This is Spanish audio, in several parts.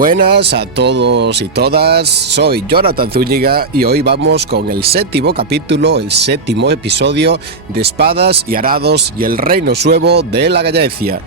Buenas a todos y todas, soy Jonathan Zúñiga y hoy vamos con el séptimo capítulo, el séptimo episodio de Espadas y Arados y el Reino Suevo de la Gallaecia.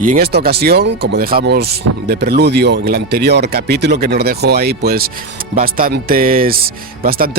Y en esta ocasión, como dejamos de preludio en el anterior capítulo que nos dejó ahí pues bastantes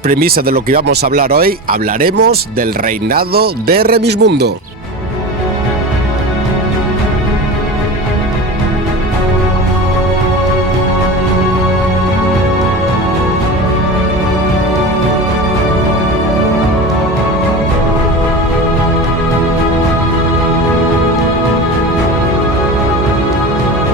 premisas de lo que íbamos a hablar hoy, hablaremos del reinado de Remismundo.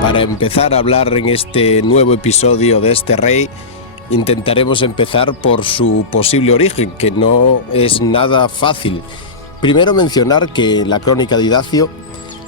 Para empezar a hablar en este nuevo episodio de este rey, intentaremos empezar por su posible origen, que no es nada fácil. Primero mencionar que en la crónica de Idacio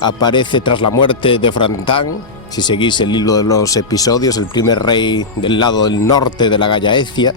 aparece tras la muerte de Frantán, si seguís el hilo de los episodios, el primer rey del lado del norte de la Gallaecia,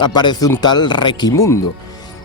aparece un tal Requimundo.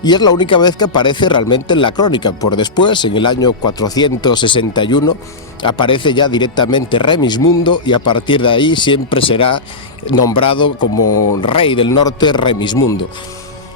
Y es la única vez que aparece realmente en la crónica. Por después, en el año 461, aparece ya directamente Remismundo y a partir de ahí siempre será nombrado como rey del norte Remismundo.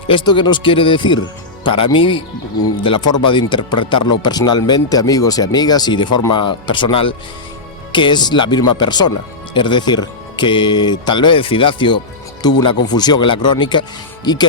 ¿Esto qué nos quiere decir? Para mí, de la forma de interpretarlo personalmente, amigos y amigas, y de forma personal, que es la misma persona. Es decir, que tal vez Idacio tuvo una confusión en la crónica y que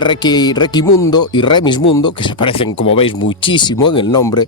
Requimundo y Remismundo, que se parecen como veis muchísimo en el nombre,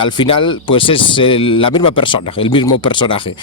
al final pues es la misma persona, el mismo personaje.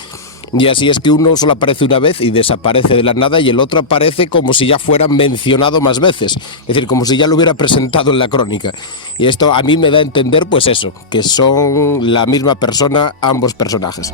Y así es que uno solo aparece una vez y desaparece de la nada y el otro aparece como si ya fuera mencionado más veces, es decir, como si ya lo hubiera presentado en la crónica. Y esto a mí me da a entender pues eso, que son la misma persona ambos personajes.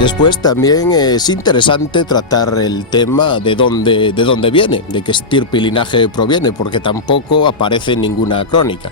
Después también es interesante tratar el tema de dónde viene, de qué estirpe y linaje proviene, porque tampoco aparece en ninguna crónica.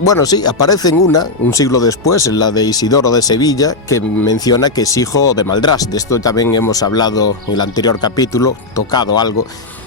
Bueno, sí, aparece en un siglo después, en la de Isidoro de Sevilla, que menciona que es hijo de Maldras. De esto también hemos hablado en el anterior capítulo, tocado algo,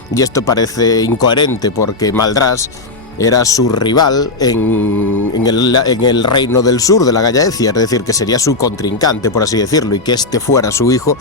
y esto parece incoherente porque Maldras era su rival en el reino del sur de la Gallaecia, es decir, que sería su contrincante, por así decirlo, y que este fuera su hijo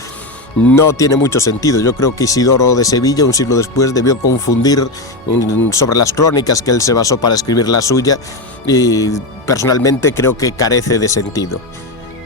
no tiene mucho sentido. Yo creo que Isidoro de Sevilla, un siglo después, debió confundir sobre las crónicas que él se basó para escribir la suya, y personalmente creo que carece de sentido.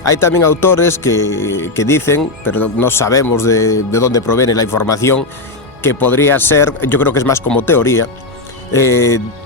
Hay también autores que dicen, pero no sabemos de dónde proviene la información, que podría ser, yo creo que es más como teoría,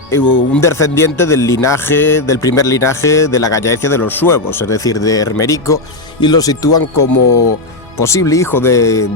un descendiente del primer linaje de la Gallaecia de los suevos, es decir, de Hermerico, y lo sitúan como posible hijo de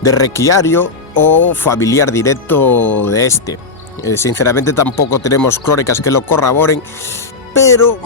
Requiario o familiar directo de este. Sinceramente tampoco tenemos crónicas que lo corroboren, pero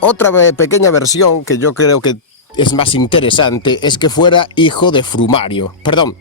otra pequeña versión que yo creo que es más interesante es que fuera hijo de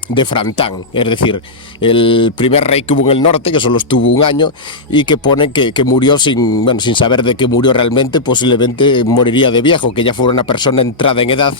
de Frantán, es decir, el primer rey que hubo en el norte, que solo estuvo un año y que pone que murió sin saber de qué murió realmente, posiblemente moriría de viejo, que ya fuera una persona entrada en edad,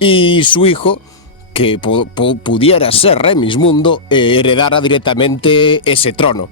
y su hijo, que pudiera ser Remismundo, heredara directamente ese trono.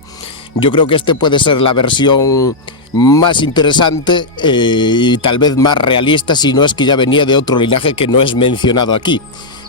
Yo creo que este puede ser la versión más interesante y tal vez más realista, si no es que ya venía de otro linaje que no es mencionado aquí.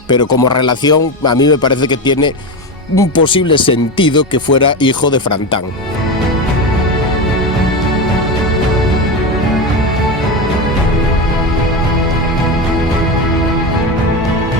Pero como relación, a mí me parece que tiene un posible sentido que fuera hijo de Frantán.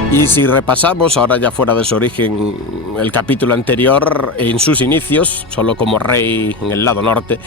Y si repasamos, ahora ya fuera de su origen, el capítulo anterior, en sus inicios, solo como rey en el lado norte,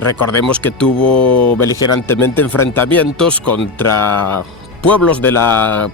recordemos que tuvo beligerantemente enfrentamientos contra pueblos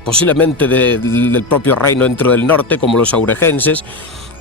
posiblemente del propio reino dentro del norte, como los auregenses,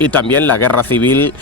y también la guerra civil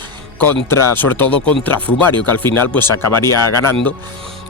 sobre todo contra Frumario, que al final pues acabaría ganando.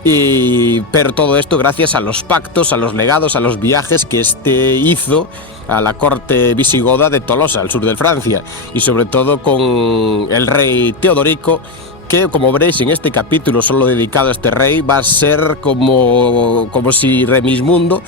Pero todo esto gracias a los pactos, a los legados, a los viajes que este hizo a la corte visigoda de Tolosa, al sur de Francia, y sobre todo con el rey Teodorico, que, como veréis en este capítulo solo dedicado a este rey, va a ser como si Remismundo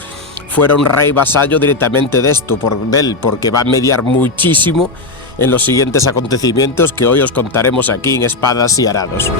fuera un rey vasallo directamente de él, porque va a mediar muchísimo en los siguientes acontecimientos que hoy os contaremos aquí en Espadas y Arados.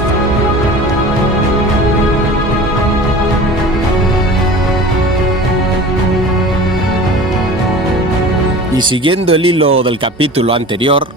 Y siguiendo el hilo del capítulo anterior,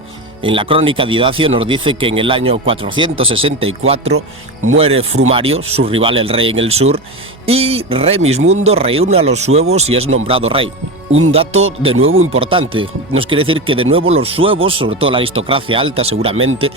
en la crónica de Idacio nos dice que en el año 464 muere Frumario, su rival el rey en el sur, y Remismundo reúne a los suevos y es nombrado rey. Un dato de nuevo importante, nos quiere decir que de nuevo los suevos, sobre todo la aristocracia alta seguramente,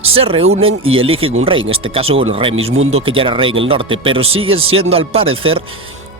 se reúnen y eligen un rey, en este caso bueno, Remismundo, que ya era rey en el norte, pero sigue siendo al parecer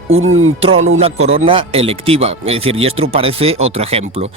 un trono, una corona electiva, es decir, y esto parece otro ejemplo.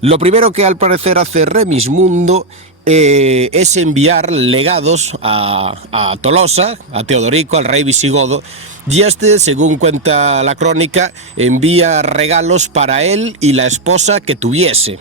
Lo primero que al parecer hace Remismundo es enviar legados a Tolosa, a Teodorico, al rey visigodo, y este, según cuenta la crónica, envía regalos para él y la esposa que tuviese.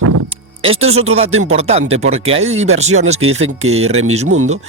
Esto es otro dato importante, porque hay versiones que dicen que Remismundo,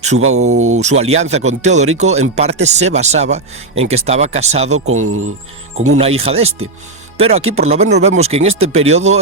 su alianza con Teodorico, en parte se basaba en que estaba casado con una hija de este. Pero aquí por lo menos vemos que en este periodo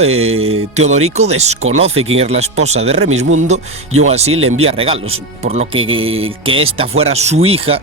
Teodorico desconoce quién es la esposa de Remismundo y aún así le envía regalos, por lo que esta fuera su hija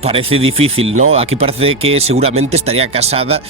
parece difícil, ¿no? Aquí parece que seguramente estaría casado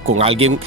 con alguien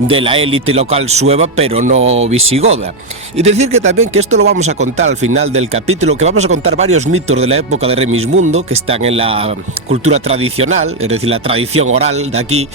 de la élite local sueva, pero no visigoda. Y decir que también, que esto lo vamos a contar al final del capítulo, que vamos a contar varios mitos de la época de Remismundo que están en la cultura tradicional, es decir, la tradición oral de aquí,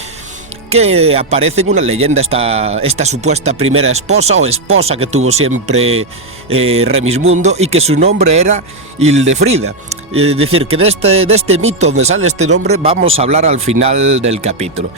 que aparece en una leyenda esta supuesta primera esposa o esposa que tuvo siempre Remismundo, y que su nombre era Hildefrida. Es decir, que de este mito donde sale este nombre vamos a hablar al final del capítulo.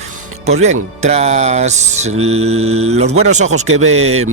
Pues bien, tras los buenos ojos que ve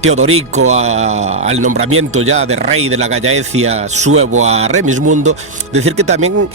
Teodorico al nombramiento ya de rey de la Gallaecia suevo a Remismundo, decir que también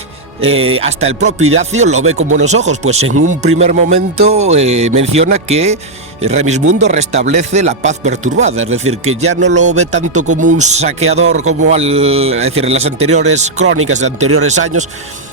hasta el propio Idacio lo ve con buenos ojos, pues en un primer momento menciona que Remismundo restablece la paz perturbada, es decir, que ya no lo ve tanto como un saqueador como es decir, en las anteriores crónicas de anteriores años,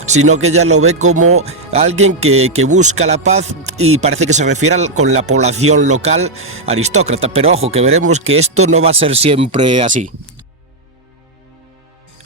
sino que ya lo ve como alguien que busca la paz, y parece que se refiere con la población local aristócrata. Pero ojo, que veremos que esto no va a ser siempre así.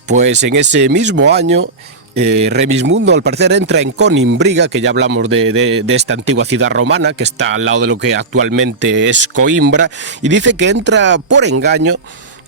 Pues en ese mismo año Remismundo al parecer entra en Conimbriga, que ya hablamos de esta antigua ciudad romana que está al lado de lo que actualmente es Coimbra, y dice que entra por engaño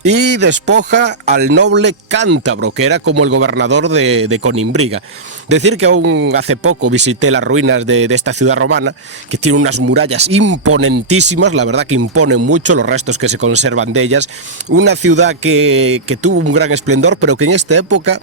y despoja al noble cántabro, que era como el gobernador de Conimbriga. Decir que aún hace poco visité las ruinas de esta ciudad romana, que tiene unas murallas imponentísimas, la verdad que imponen mucho los restos que se conservan de ellas. Una ciudad que tuvo un gran esplendor, pero que en esta época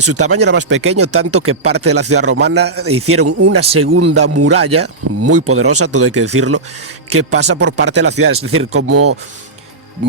su tamaño era más pequeño, tanto que parte de la ciudad romana hicieron una segunda muralla, muy poderosa, todo hay que decirlo, que pasa por parte de la ciudad. Es decir, como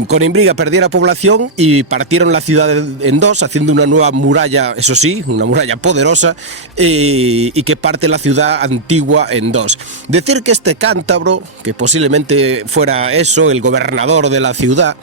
Conimbriga perdiera población y partieron la ciudad en dos, haciendo una nueva muralla, eso sí, una muralla poderosa, y que parte la ciudad antigua en dos. Decir que este cántabro, que posiblemente fuera eso, el gobernador de la ciudad,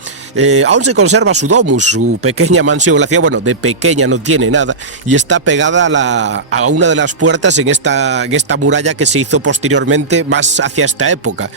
aún se conserva su domus, su pequeña mansión en la ciudad. Bueno, de pequeña no tiene nada, y está pegada a una de las puertas en esta muralla que se hizo posteriormente, más hacia esta época.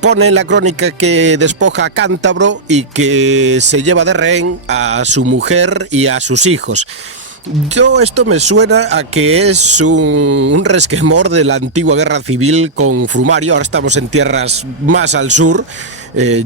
Pone en la crónica que despoja a Cántabro y que se lleva de rehén a su mujer y a sus hijos. Esto me suena a que es un resquemor de la antigua guerra civil con Frumario. Ahora estamos en tierras más al sur,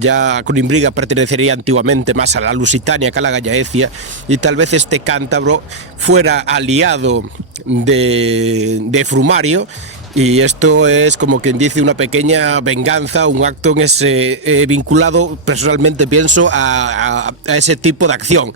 ya Conimbriga pertenecería antiguamente más a la Lusitania que a la Gallaecia, y tal vez este cántabro fuera aliado de Frumario. Y esto es, como quien dice, una pequeña venganza, un acto en ese vinculado, personalmente pienso, a ese tipo de acción.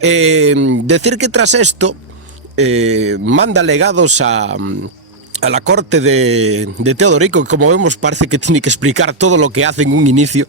Decir que tras esto manda legados a la corte de Teodorico, que como vemos parece que tiene que explicar todo lo que hace en un inicio,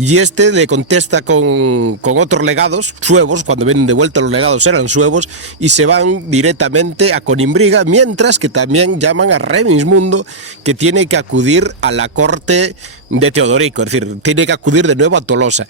y este le contesta con otros legados suevos. Cuando vienen de vuelta los legados eran suevos, y se van directamente a Conimbriga, mientras que también llaman a Remismundo, que tiene que acudir a la corte de Teodorico, es decir, tiene que acudir de nuevo a Tolosa.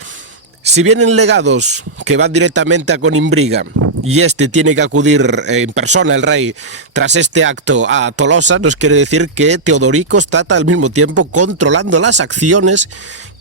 Si vienen legados que van directamente a Conimbriga y este tiene que acudir en persona, el rey, tras este acto a Tolosa, nos quiere decir que Teodorico está al mismo tiempo controlando las acciones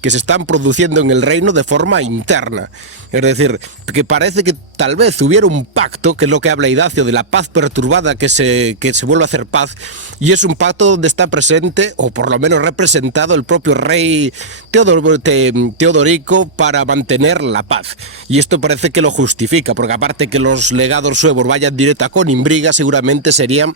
que se están produciendo en el reino de forma interna. Es decir, que parece que tal vez hubiera un pacto, que es lo que habla Idacio, de la paz perturbada, que se vuelve a hacer paz, y es un pacto donde está presente, o por lo menos representado, el propio rey Teodorico para mantener la paz. Y esto parece que lo justifica, porque aparte que los legados suevos vayan directo a Conimbriga, seguramente serían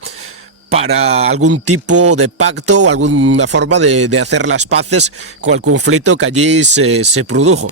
para algún tipo de pacto o alguna forma de hacer las paces con el conflicto que allí se produjo.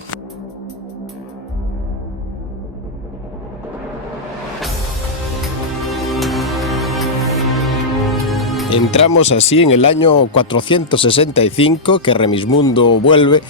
Entramos así en el año 465, que Remismundo vuelve,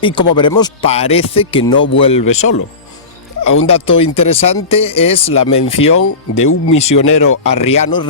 y como veremos parece que no vuelve solo. Un dato interesante es la mención de un misionero arriano.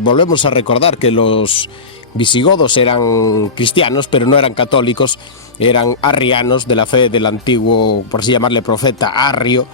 Volvemos a recordar que los visigodos eran cristianos, pero no eran católicos, eran arrianos de la fe del antiguo, por así llamarle, profeta Arrio,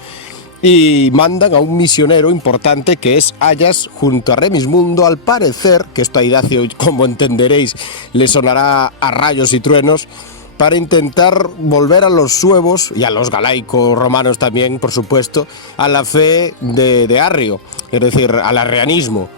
y mandan a un misionero importante que es Ayax junto a Remismundo. Al parecer, que esto a Idacio, como entenderéis, le sonará a rayos y truenos, para intentar volver a los suevos y a los galaicos romanos también, por supuesto, a la fe de Arrio, es decir, al arrianismo.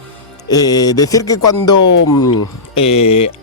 Decir que cuando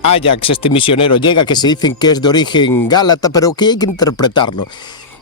Ayax, este misionero, llega, que se dicen que es de origen gálata, pero que hay que interpretarlo.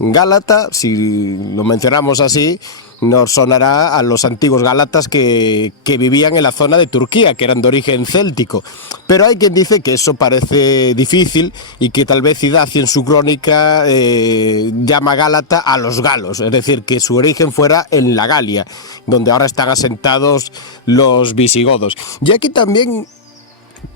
Gálata, si lo mencionamos así, nos sonará a los antiguos gálatas que vivían en la zona de Turquía, que eran de origen céltico. Pero hay quien dice que eso parece difícil y que tal vez Idacio en su crónica llama Gálata a los galos, es decir, que su origen fuera en la Galia, donde ahora están asentados los visigodos. Y aquí también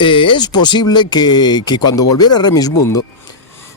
es posible que cuando volviera Remismundo,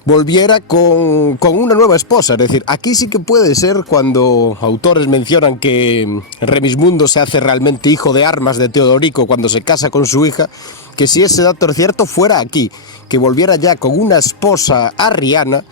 volviera con una nueva esposa. Es decir, aquí sí que puede ser, cuando autores mencionan que Remismundo se hace realmente hijo de armas de Teodorico cuando se casa con su hija, que si ese dato es cierto, fuera aquí, que volviera ya con una esposa arriana,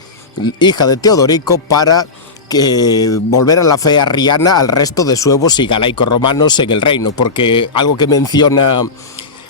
hija de Teodorico, para que volver a la fe arriana al resto de suevos y galaicos romanos en el reino, porque algo que menciona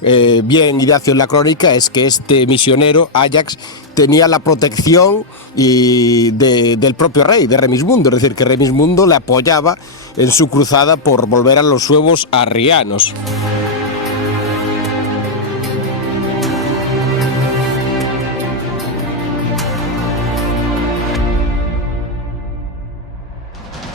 bien Idacio en la crónica es que este misionero, Ayax, tenía la protección del propio rey, de Remismundo, es decir, que Remismundo le apoyaba en su cruzada por volver a los suevos arrianos.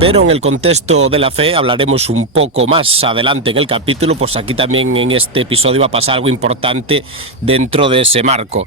Pero en el contexto de la fe hablaremos un poco más adelante en el capítulo, pues aquí también en este episodio va a pasar algo importante dentro de ese marco.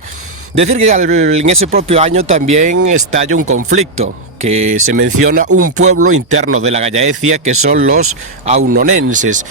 Decir que en ese propio año también estalla un conflicto, que se menciona un pueblo interno de la Gallaecia, que son los aunonenses.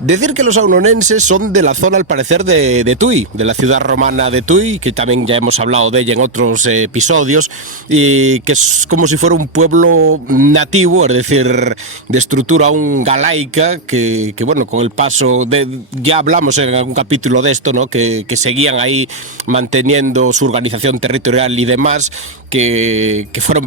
Decir que los aunonenses son de la zona, al parecer, de Tui, de la ciudad romana de Tui, que también ya hemos hablado de ella en otros episodios, y que es como si fuera un pueblo nativo, es decir, de estructura aún galaica, que bueno, con el paso ya hablamos en algún capítulo de esto, ¿no? Que seguían ahí manteniendo su organización territorial y demás, que fueron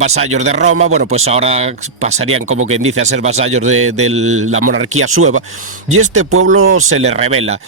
vasallos de Roma. Bueno, pues ahora pasarían, como quien dice, a ser vasallos de la monarquía sueva, y este pueblo se le revela.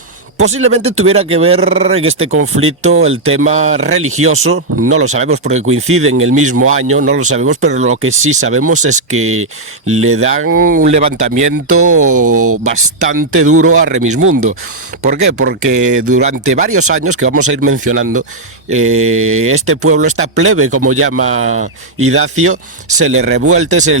Posiblemente tuviera que ver en este conflicto el tema religioso, no lo sabemos porque coincide en el mismo año, no lo sabemos, pero lo que sí sabemos es que le dan un levantamiento bastante duro a Remismundo. ¿Por qué? Porque durante varios años, que vamos a ir mencionando, este pueblo, esta plebe, como llama Idacio, se le revuelve, se le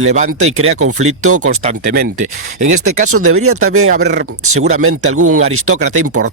levanta y crea conflicto constantemente. En este caso debería también haber seguramente algún aristócrata importante,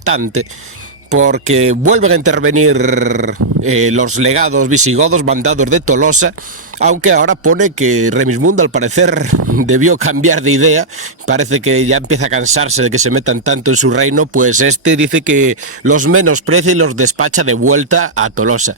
porque vuelven a intervenir los legados visigodos mandados de Tolosa, aunque ahora pone que Remismundo al parecer debió cambiar de idea, parece que ya empieza a cansarse de que se metan tanto en su reino, pues este dice que los menosprecia y los despacha de vuelta a Tolosa.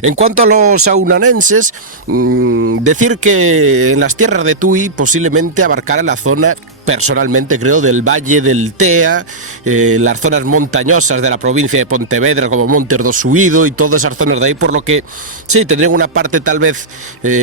En cuanto a los aunonenses, decir que en las tierras de Tui posiblemente abarcara la zona personalmente creo, del Valle del Tea, las zonas montañosas de la provincia de Pontevedra como Montes do Suído y todas esas zonas de ahí, por lo que sí, tendrían una parte tal vez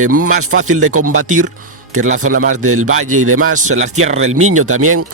más fácil de combatir, que es la zona más del valle y demás, las tierras del Miño también.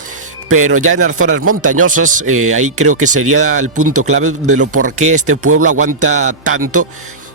Pero ya en las zonas montañosas, ahí creo que sería el punto clave de lo por qué este pueblo aguanta tanto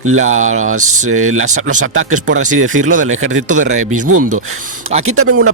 los ataques, por así decirlo, del ejército de Remismundo. Aquí también un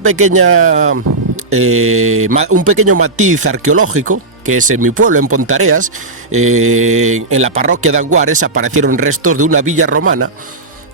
pequeño matiz arqueológico, que es en mi pueblo, en Pontareas, en la parroquia de Anguares aparecieron restos de una villa romana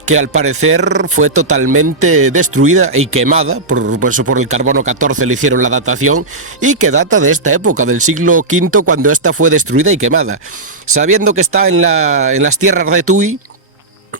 que al parecer fue totalmente destruida y quemada, por eso por el carbono 14 le hicieron la datación, y que data de esta época, del siglo V, cuando esta fue destruida y quemada. Sabiendo que está en las tierras de Tui,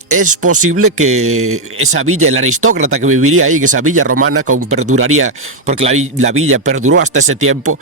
es posible que esa villa, el aristócrata que viviría ahí, que esa villa romana, que aún perduraría, porque la villa perduró hasta ese tiempo,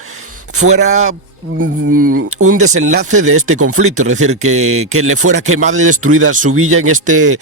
fuera un desenlace de este conflicto, es decir, que le fuera quemada y destruida su villa en este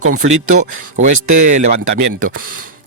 conflicto o este levantamiento.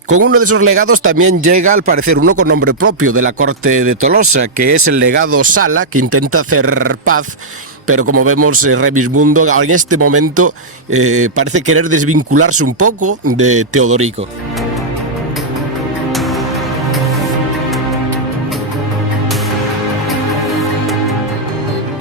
Con uno de esos legados también llega, al parecer, uno con nombre propio de la corte de Tolosa, que es el legado Sala, que intenta hacer paz, pero como vemos, Remismundo en este momento parece querer desvincularse un poco de Teodorico.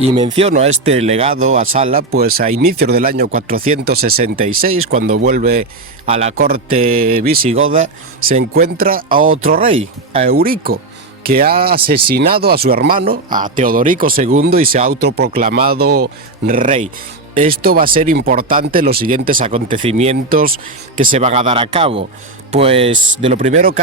Y menciono a este legado, a Sala, pues a inicios del año 466, cuando vuelve a la corte visigoda, se encuentra a otro rey, a Eurico, que ha asesinado a su hermano, a Teodorico II, y se ha autoproclamado rey. Esto va a ser importante en los siguientes acontecimientos que se van a dar a cabo. Pues de lo primero que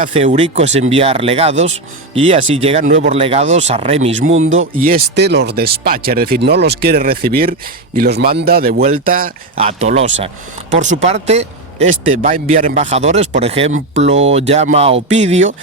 hace Eurico es enviar legados, y así llegan nuevos legados a Remismundo, y este los despacha, es decir, no los quiere recibir y los manda de vuelta a Tolosa. Por su parte, este va a enviar embajadores, por ejemplo, llama a Opidio,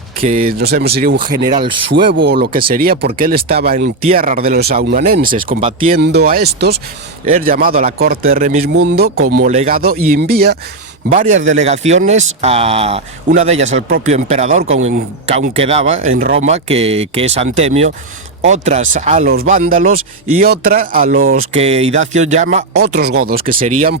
que no sabemos si sería un general suevo o lo que sería, porque él estaba en tierras de los aunuanenses combatiendo a estos. Es llamado a la corte de Remismundo como legado y envía varias delegaciones, a una de ellas al propio emperador, que aún quedaba en Roma, que es Antemio, otras a los vándalos y otra a los que Idacio llama otros godos, que serían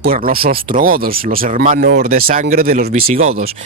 pues los ostrogodos, los hermanos de sangre de los visigodos.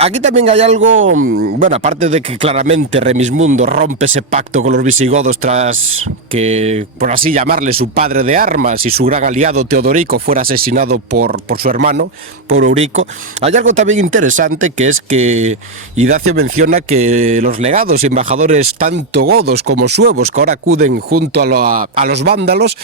Aquí también hay algo, bueno, aparte de que claramente Remismundo rompe ese pacto con los visigodos tras que, por así llamarle, su padre de armas y su gran aliado Teodorico fuera asesinado por su hermano, por Eurico. Hay algo también interesante, que es que Idacio menciona que los legados y embajadores, tanto godos como suevos, que ahora acuden junto a los vándalos,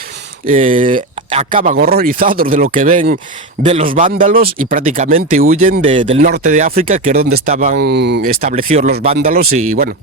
acaban horrorizados de lo que ven de los vándalos y prácticamente huyen del norte de África, que es donde estaban establecidos los vándalos. Y bueno,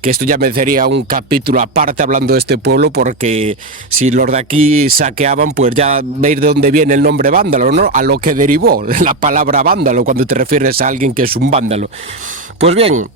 que esto ya merecería un capítulo aparte hablando de este pueblo, porque si los de aquí saqueaban, pues ya veis de dónde viene el nombre vándalo, ¿no? A lo que derivó la palabra vándalo cuando te refieres a alguien que es un vándalo. Pues bien,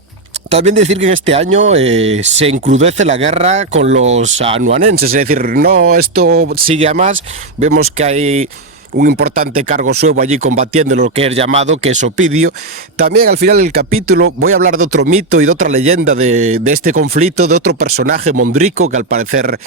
también decir que en este año se encrudece la guerra con los anuanenses, es decir, no, esto sigue a más. Vemos que hay un importante cargo suevo allí combatiendo lo que es llamado, que es Opidio. También al final del capítulo voy a hablar de otro mito y de otra leyenda de este conflicto, de otro personaje, Mondrico, que al parecer,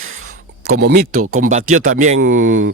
como mito, combatió también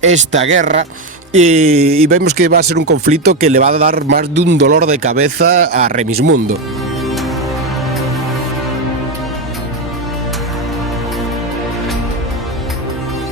esta guerra. Y vemos que va a ser un conflicto que le va a dar más de un dolor de cabeza a Remismundo.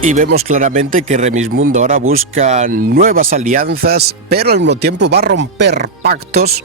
Y vemos claramente que Remismundo ahora busca nuevas alianzas, pero al mismo tiempo va a romper pactos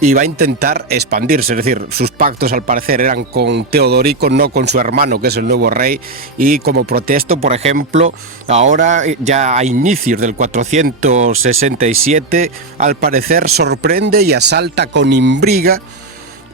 y va a intentar expandirse. Es decir, sus pactos al parecer eran con Teodorico, no con su hermano, que es el nuevo rey. Y como protesto, por ejemplo, ahora ya a inicios del 467, al parecer sorprende y asalta Conimbriga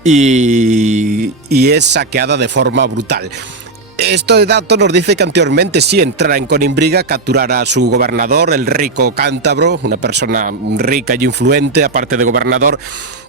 y es saqueada de forma brutal. Este dato nos dice que anteriormente sí entrara en Conimbriga, capturara a su gobernador, el rico cántabro, una persona rica y influente, aparte de gobernador,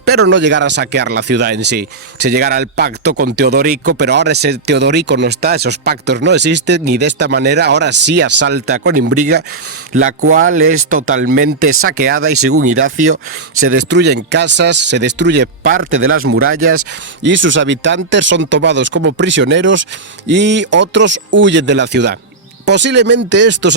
pero no llegar a saquear la ciudad en sí. Se llegara al pacto con Teodorico, pero ahora ese Teodorico no está, esos pactos no existen, y de esta manera ahora sí asalta Conímbriga, la cual es totalmente saqueada y, según Idacio, se destruyen casas, se destruye parte de las murallas y sus habitantes son tomados como prisioneros y otros huyen de la ciudad. Posiblemente estos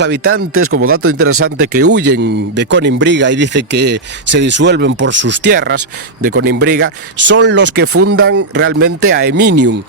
habitantes, como dato interesante, que huyen de Conímbriga y dice que se disuelven por sus tierras de Conímbriga, son los que fundan realmente Aeminium,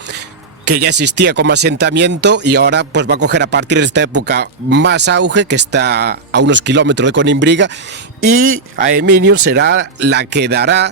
que ya existía como asentamiento y ahora pues va a coger a partir de esta época más auge, que está a unos kilómetros de Conímbriga, y Aeminium será la que dará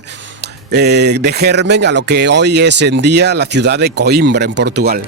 de germen a lo que hoy es en día la ciudad de Coimbra, en Portugal.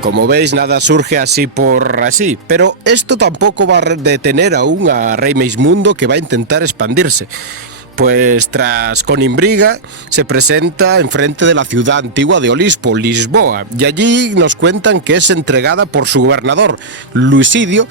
Como veis, nada surge así por así, pero esto tampoco va a detener aún a Reimismundo, que va a intentar expandirse. Pues tras Conímbriga se presenta enfrente de la ciudad antigua de Olispo, Lisboa, y allí nos cuentan que es entregada por su gobernador, Luisidio,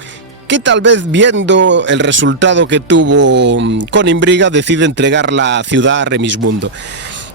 que tal vez viendo el resultado que tuvo Conímbriga decide entregar la ciudad a Reimismundo.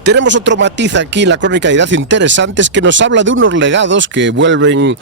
Tenemos otro matiz aquí en la crónica de Idacio interesante, es que nos habla de unos legados que vuelven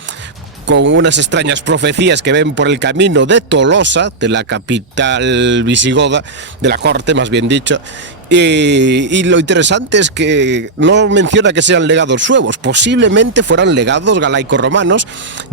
con unas extrañas profecías que ven por el camino de Tolosa, de la capital visigoda, de la corte más bien dicho, y lo interesante es que no menciona que sean legados suevos, posiblemente fueran legados galaico-romanos,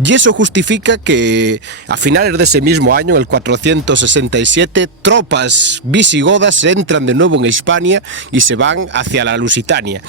y eso justifica que a finales de ese mismo año, el 467, tropas visigodas entran de nuevo en Hispania y se van hacia la Lusitania.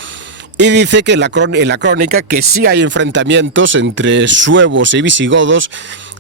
Y dice que en la crónica que sí hay enfrentamientos entre suevos y visigodos,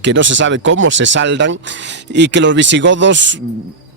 que no se sabe cómo se saldan, y que los visigodos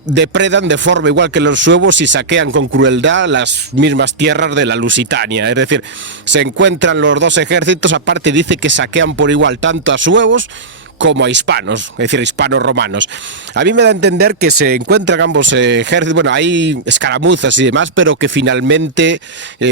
depredan de forma igual que los suevos y saquean con crueldad las mismas tierras de la Lusitania. Es decir, se encuentran los dos ejércitos, aparte dice que saquean por igual tanto a suevos como a hispanos, es decir, hispanos romanos. A mí me da a entender que se encuentran ambos ejércitos, bueno, hay escaramuzas y demás, pero que finalmente,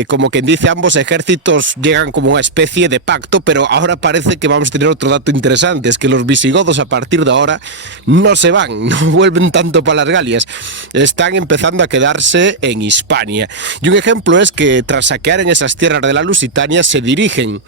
como quien dice, ambos ejércitos llegan como una especie de pacto, pero ahora parece que vamos a tener otro dato interesante, es que los visigodos a partir de ahora no se van, no vuelven tanto para las Galias, están empezando a quedarse en Hispania. Y un ejemplo es que tras saquear en esas tierras de la Lusitania se dirigen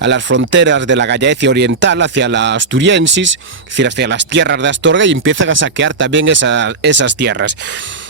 a las fronteras de la Gallaecia Oriental, hacia la Asturiensis, es decir, hacia las tierras de Astorga, y empiezan a saquear también esas tierras.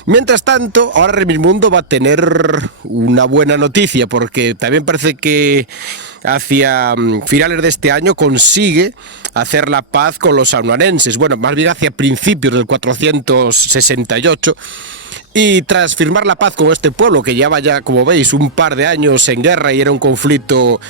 Mientras tanto, ahora Reimismundo va a tener una buena noticia, porque también parece que hacia finales de este año consigue hacer la paz con los saunuanenses, bueno, más bien hacia principios del 468, y tras firmar la paz con este pueblo, que lleva ya, como veis, un par de años en guerra y era un conflicto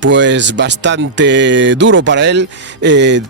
pues bastante duro para él,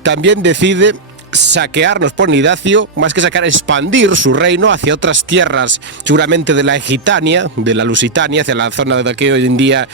también decide saquear, nos pone Idacio, más que saquear, expandir su reino hacia otras tierras, seguramente de la Egitania, de la Lusitania, hacia la zona de que hoy en día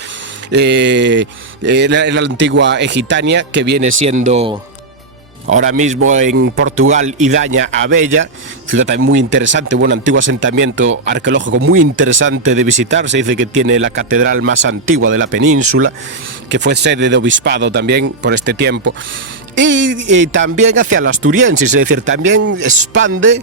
la antigua Egitania, que viene siendo ahora mismo en Portugal Idaña Abella, ciudad también muy interesante, un antiguo asentamiento arqueológico muy interesante de visitar. Se dice que tiene la catedral más antigua de la península, que fue sede de obispado también por este tiempo. Y también hacia la Asturiensis, es decir, también expande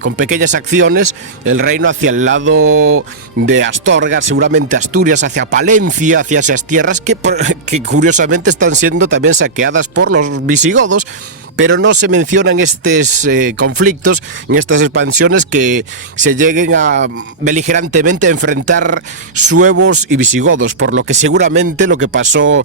con pequeñas acciones el reino hacia el lado de Astorga, seguramente Asturias, hacia Palencia, hacia esas tierras que curiosamente están siendo también saqueadas por los visigodos, pero no se mencionan estos conflictos, en estas expansiones, que se lleguen a beligerantemente enfrentar suevos y visigodos, por lo que seguramente lo que pasó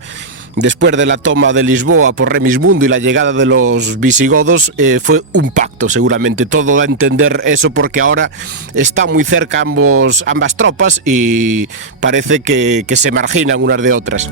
después de la toma de Lisboa por Reimismundo y la llegada de los visigodos fue un pacto, seguramente. Todo da a entender eso, porque ahora están muy cerca ambas tropas y parece que se marginan unas de otras.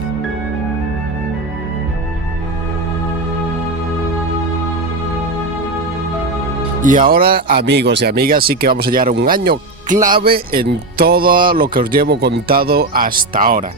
Y ahora, amigos y amigas, sí que vamos a llegar a un año clave en todo lo que os llevo contado hasta ahora.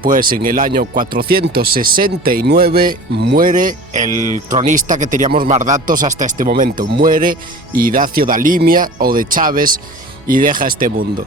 Pues en el año 469 muere el cronista que teníamos más datos hasta este momento. Muere Idacio da Limia o de Chaves y deja este mundo.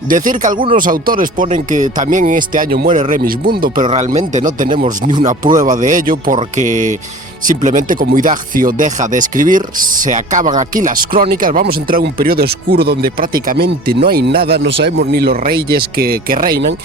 Decir que algunos autores ponen que también en este año muere Reimismundo, pero realmente no tenemos ni una prueba de ello, porque Simplemente como Idacio deja de escribir, se acaban aquí las crónicas, vamos a entrar en un periodo oscuro donde prácticamente no hay nada, no sabemos ni los reyes que reinan.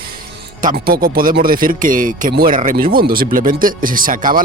Tampoco podemos decir que muere Remismundo, simplemente se acaba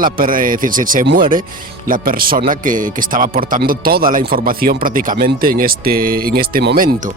se muere la persona que estaba aportando toda la información prácticamente en este momento.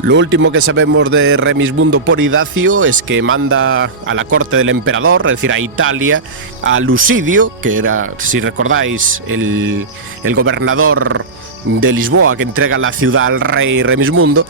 Lo último que sabemos de Remismundo por Idacio es que manda a la corte del emperador, es decir, a Italia, a Lucidio, que era, si recordáis, el gobernador de Lisboa que entrega la ciudad al rey Remismundo.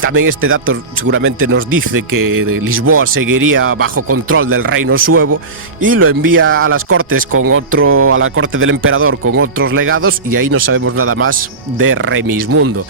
También este dato seguramente nos dice que Lisboa seguiría bajo control del reino suevo, y lo envía a las cortes a la corte del emperador con otros legados, y ahí no sabemos nada más de Remismundo.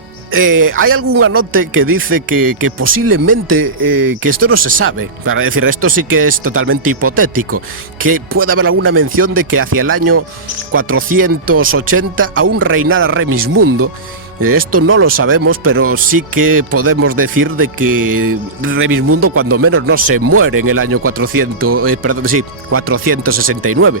Hay algún anote que dice que posiblemente, que esto no se sabe, para decir, esto sí que es totalmente hipotético, que pueda haber alguna mención de que hacia el año 480 aún reinara Remismundo. Esto no lo sabemos, pero sí que podemos decir de que Remismundo cuando menos no se muere en el año 469,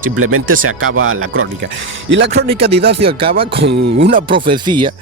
simplemente se acaba la crónica. Y la crónica de Idacio acaba con una profecía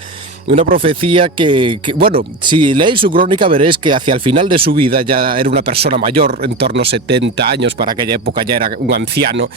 que, bueno, si leéis su crónica veréis que hacia el final de su vida ya era una persona mayor, en torno a 70 años, para aquella época ya era un anciano.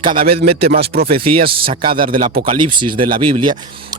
Cada vez mete más profecías sacadas del Apocalipsis de la Biblia,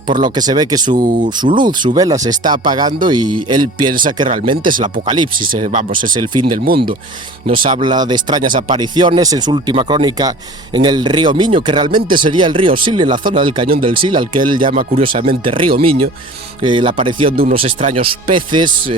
por lo que se ve que su luz, su vela se está apagando, y él piensa que realmente es el Apocalipsis, es el fin del mundo. Nos habla de extrañas apariciones en su última crónica en el río Miño, que realmente sería el río Sil, en la zona del Cañón del Sil, al que él llama curiosamente río Miño, la aparición de unos extraños peces.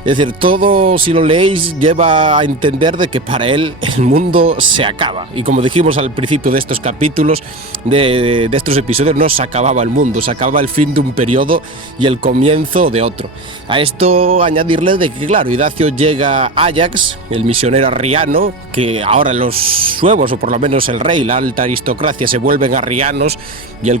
Es decir, todo, si lo leéis, lleva a entender de que para él el mundo se acaba. Y como dijimos al principio de estos capítulos, de estos episodios, no se acababa el mundo, se acababa el fin de un periodo y el comienzo de otro. A esto añadirle de que, claro, Idacio llega a Ajax, el misionero arriano, que ahora los suevos, o por lo menos el rey, la alta aristocracia, se vuelven arrianos, y él,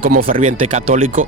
como ferviente católico,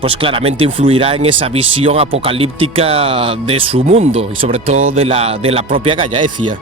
pues claramente influirá en esa visión apocalíptica de su mundo, y sobre todo de la propia Gallaecia.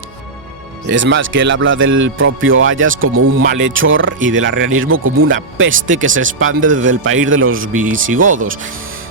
Es más, que él habla del propio Ajax como un malhechor y del arrianismo como una peste que se expande desde el país de los visigodos.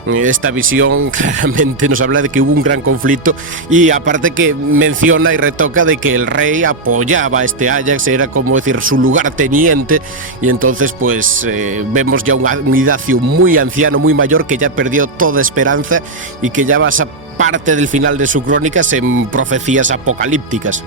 Esta visión claramente nos habla de que hubo un gran conflicto, y aparte que menciona y retoca de que el rey apoyaba a este Ajax, era como decir su lugarteniente, y entonces pues vemos ya un Idacio muy anciano, muy mayor, que ya perdió toda esperanza y que ya basa parte del final de sus crónicas en profecías apocalípticas.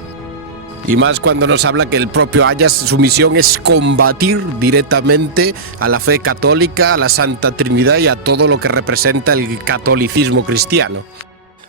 Y más cuando nos habla que el propio Ajax, su misión es combatir directamente a la fe católica, a la Santa Trinidad y a todo lo que representa el catolicismo cristiano.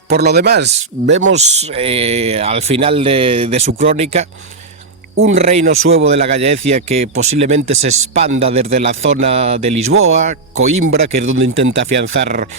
Por lo demás, vemos al final de su crónica un reino suevo de la Gallaecia que posiblemente se expanda desde la zona de Lisboa, Coimbra, que es donde intenta afianzar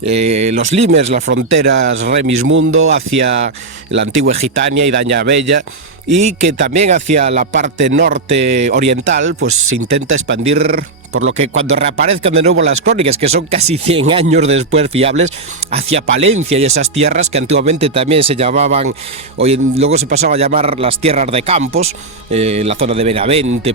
los limes, las fronteras Remismundo, hacia la antigua Gitania y Daña Bella, y que también hacia la parte norte oriental pues se intenta expandir, por lo que cuando reaparezcan de nuevo las crónicas, que son casi 100 años después fiables, hacia Palencia y esas tierras que antiguamente también se llamaban, luego se pasaba a llamar las tierras de Campos, la zona de Benavente,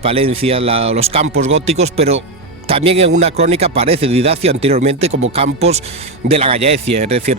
Palencia, los campos góticos, pero también en una crónica aparece de Idacio anteriormente como campos de la Gallaecia, es decir,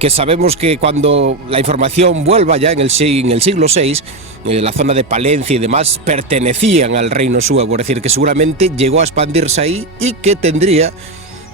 que sabemos que cuando la información vuelva ya en el siglo VI, la zona de Palencia y demás pertenecían al reino suevo, es decir, que seguramente llegó a expandirse ahí y que tendría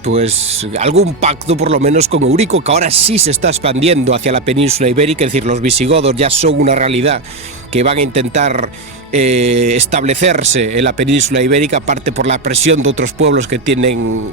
pues algún pacto por lo menos con Eurico, que ahora sí se está expandiendo hacia la península ibérica, es decir, los visigodos ya son una realidad que van a intentar establecerse en la península ibérica, aparte por la presión de otros pueblos que tienen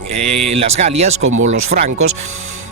las Galias, como los francos,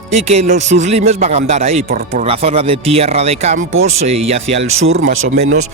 y que sus limes van a andar ahí, por la zona de Tierra de Campos y hacia el sur, más o menos,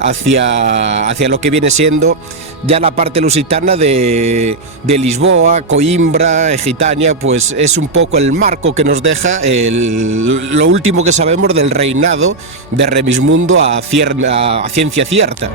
hacia lo que viene siendo ya la parte lusitana de Lisboa, Coimbra, Gitania. Pues es un poco el marco que nos deja lo último que sabemos del reinado de Remismundo a ciencia cierta.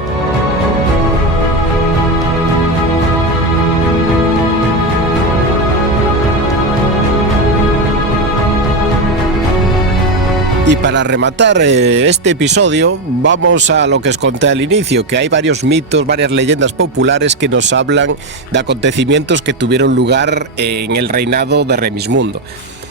Y para para rematar este episodio, vamos a lo que os conté al inicio, que hay varios mitos, varias leyendas populares que nos hablan de acontecimientos que tuvieron lugar en el reinado de Remismundo.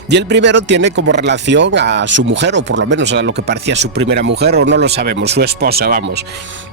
Y el primero tiene como relación a su mujer, o por lo menos a lo que parecía su primera mujer, o no lo sabemos, su esposa, vamos,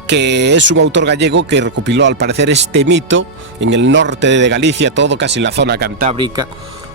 que es un autor gallego que recopiló al parecer este mito en el norte de Galicia, todo casi en la zona cantábrica,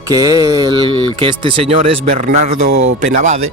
que este señor es Bernardo Penabade,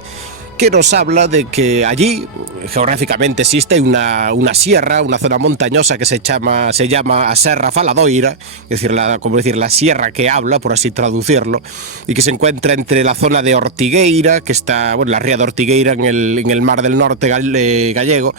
que nos habla de que allí geográficamente existe una sierra, una zona montañosa que se llama a Serra Faladoira, es decir, la sierra que habla, por así traducirlo, y que se encuentra entre la zona de Ortigueira, que está, bueno, la ría de Ortigueira en el mar del norte gallego,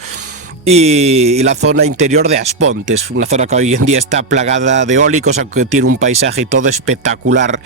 y la zona interior de Aspontes, una zona que hoy en día está plagada de eólicos, aunque tiene un paisaje y todo espectacular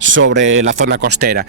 sobre la zona costera.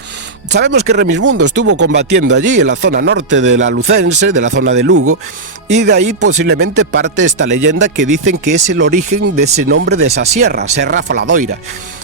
Sabemos que Remismundo estuvo combatiendo allí, en la zona norte de la Lucense, de la zona de Lugo, y de ahí posiblemente parte esta leyenda que dicen que es el origen de ese nombre de esa sierra, Serra Faladoira.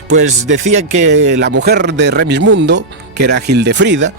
Pues decían que la mujer de Remismundo, que era Gildefrida,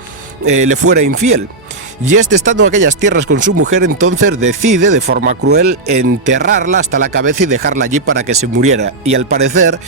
le fuera infiel. Y estando en aquellas tierras con su mujer, entonces decide de forma cruel enterrarla hasta la cabeza y dejarla allí para que se muriera. Y al parecer,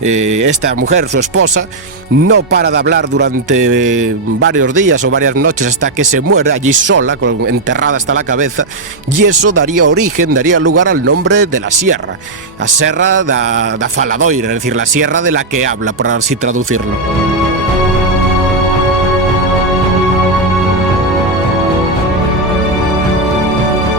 esta mujer, su esposa, no para de hablar durante varios días o varias noches hasta que se muere allí sola, enterrada hasta la cabeza, y eso daría lugar al nombre de la sierra, la Serra da Faladoira, es decir, la sierra de la que habla, por así traducirlo.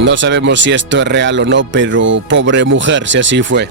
No sabemos si esto es real o no, pero pobre mujer, si así fue.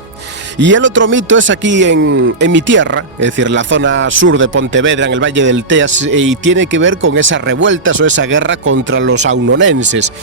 Y el otro mito es aquí en mi tierra, es decir, la zona sur de Pontevedra, en el Valle del Teas, y tiene que ver con esas revueltas o esa guerra contra los aunonenses.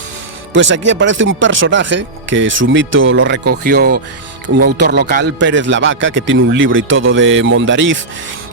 Pues aquí aparece un personaje, que su mito lo recogió un autor local, Pérez Lavaca, que tiene un libro y todo de Mondariz,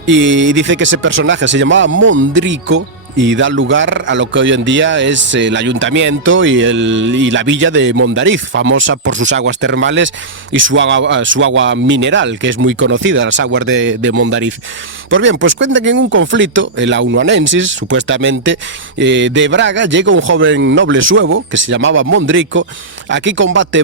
y dice que ese personaje se llamaba Mondrico, y da lugar a lo que hoy en día es el ayuntamiento y la villa de Mondariz, famosa por sus aguas termales y su agua mineral, que es muy conocida, las aguas de Mondariz. Pues bien, pues cuentan que en un conflicto, el aunuanensis, supuestamente, de Braga, llega un joven noble suevo, que se llamaba Mondrico, aquí combate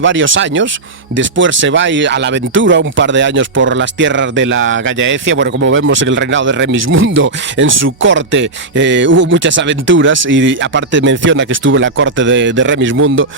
varios años, después se va a la aventura un par de años por las tierras de la Gallaecia. Bueno, como vemos en el reinado de Remismundo, en su corte hubo muchas aventuras, y aparte menciona que estuvo en la corte de Remismundo,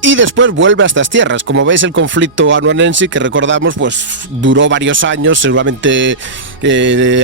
y después vuelve a estas tierras. Como veis, el conflicto anuanense, que recordamos, pues duró varios años, seguramente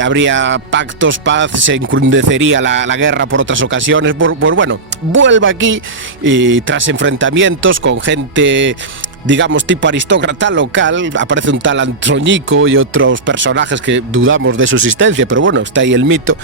habría pactos, paz, se encrudecería la guerra por otras ocasiones. Pues bueno, vuelve aquí y tras enfrentamientos con gente, digamos, tipo aristócrata local, aparece un tal Antroñico y otros personajes que dudamos de su existencia, pero bueno, está ahí el mito.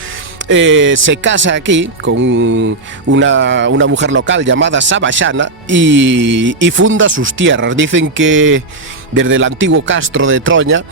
Se casa aquí con una mujer local llamada Sabaxana y funda sus tierras. Dicen que desde el antiguo castro de Troña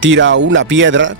tira una piedra,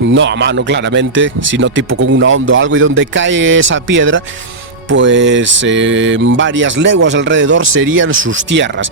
no a mano claramente, sino tipo con una onda o algo, y donde cae esa piedra, pues varias leguas alrededor serían sus tierras.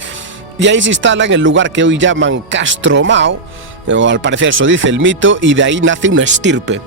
Y ahí se instala en el lugar que hoy llaman Castromao, o al parecer eso dice el mito, y de ahí nace una estirpe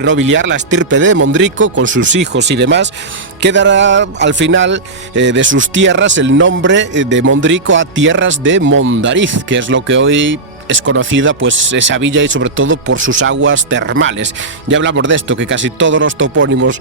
nobiliar, la estirpe de Mondrico, con sus hijos y demás, que dará al final de sus tierras el nombre de Mondrico a tierras de Mondariz, que es lo que hoy es conocida, pues, esa villa, y sobre todo por sus aguas termales. Ya hablamos de esto, que casi todos los topónimos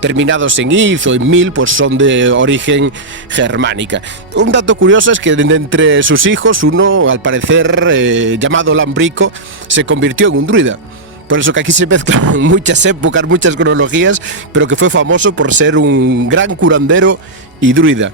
terminados en iz o en mil, pues son de origen germánica. Un dato curioso es que de entre sus hijos, uno, al parecer, llamado Lambrico, se convirtió en un druida. Por eso que aquí se mezclan muchas épocas, muchas cronologías, pero que fue famoso por ser un gran curandero y druida.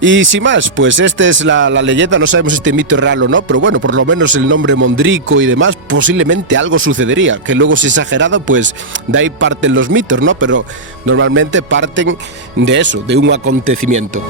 Y sin más, pues esta es la leyenda. No sabemos si este mito es real o no, pero bueno, por lo menos el nombre Mondrico y demás, posiblemente algo sucedería, que luego si es exagerado, pues de ahí parten los mitos, ¿no? Pero normalmente parten de eso, de un acontecimiento.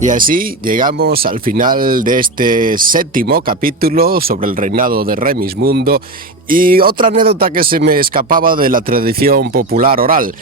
Y así llegamos al final de este 7º capítulo sobre el reinado de Remismundo, y otra anécdota que se me escapaba de la tradición popular oral.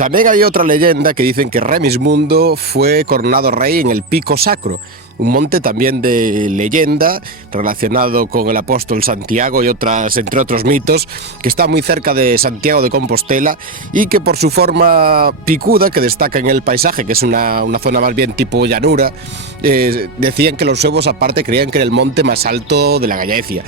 También hay otra leyenda que dicen que Remismundo fue coronado rey en el Pico Sacro, un monte también de leyenda relacionado con el apóstol Santiago y entre otros mitos, que está muy cerca de Santiago de Compostela y que por su forma picuda que destaca en el paisaje, que es una zona más bien tipo llanura, decían que los suevos aparte creían que era el monte más alto de la Gallaecia.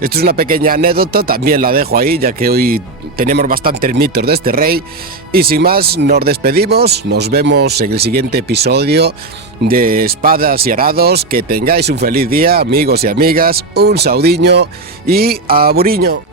Esto es una pequeña anécdota, también la dejo ahí, ya que hoy tenemos bastantes mitos de este rey. Y sin más, nos despedimos, nos vemos en el siguiente episodio de Espadas y Arados. Que tengáis un feliz día, amigos y amigas, un saudiño y a Buriño.